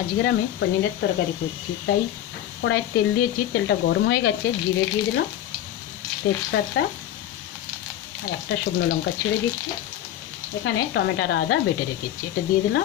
আজকের আমি পনিরের তরকারি করছি, তাই কড়াই তেল দিয়েছি, তেলটা গরম হয়ে গেছে। জিরে দিয়ে দিলাম, তেজপাতা আর একটা শুকনো লঙ্কা ছিঁড়ে দিচ্ছি। এখানে টমেটো আর আদা বেটে রেখেছি, এটা দিয়ে দিলাম।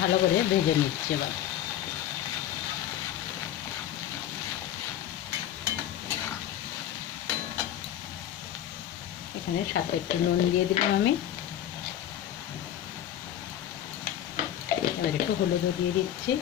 ভালো করে ভেজে নিচ্ছি। এবার এখানে সাথে একটু নুন দিয়ে দিলাম আমি। এবার একটু হলুদও দিয়ে দিচ্ছি।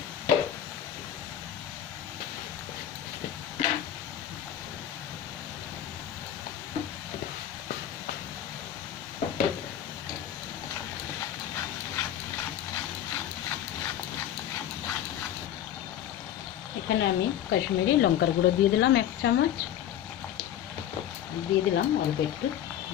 এখানে আমি কাশ্মীরি লঙ্কার গুঁড়ো দিয়ে দিলাম 1 চামচ। দিয়ে দিলাম অল্প একটু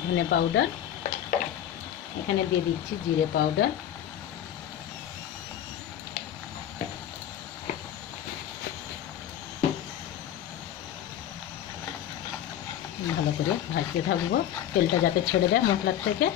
ধনে পাউডার। এখানে দিয়ে দিচ্ছি জিরে পাউডার। ভালো করে ভাজতে থাকবো, তেলটা যাতে ছেড়ে দেয় মশলার থেকে।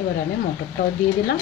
এবার আমি মটরটাও দিয়ে দিলাম।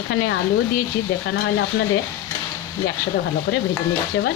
এখানে আলুও দিয়েছি, দেখানো হয় না আপনাদের। একসাথে ভালো করে ভেজে নিচ্ছি। এবার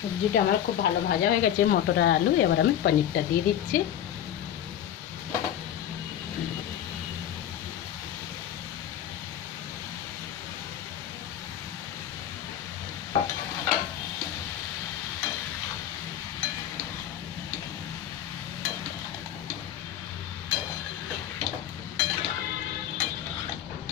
সবজিটা আমার খুব ভালো ভাজা হয়ে গেছে, মটর আর আলু। এবার আমি পনিরটা দিয়ে দিচ্ছি।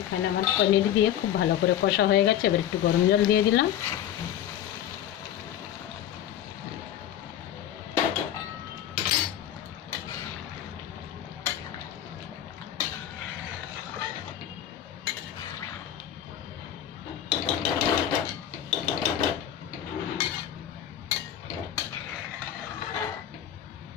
এখানে আমার পনির দিয়ে খুব ভালো করে কষা হয়ে গেছে। এবার একটু গরম জল দিয়ে দিলাম।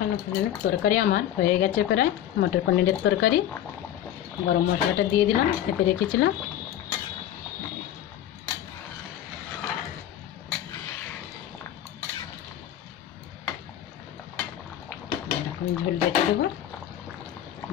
এখানে পনিরের তরকারি আমার হয়ে গেছে প্রায়। মটর পনিরের তরকারি। গরম মশলাটা দিয়ে দিলাম, চেপে রেখেছিলাম। এখন ঝোল রেখে দেবো।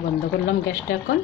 বন্ধ করলাম গ্যাসটা এখন।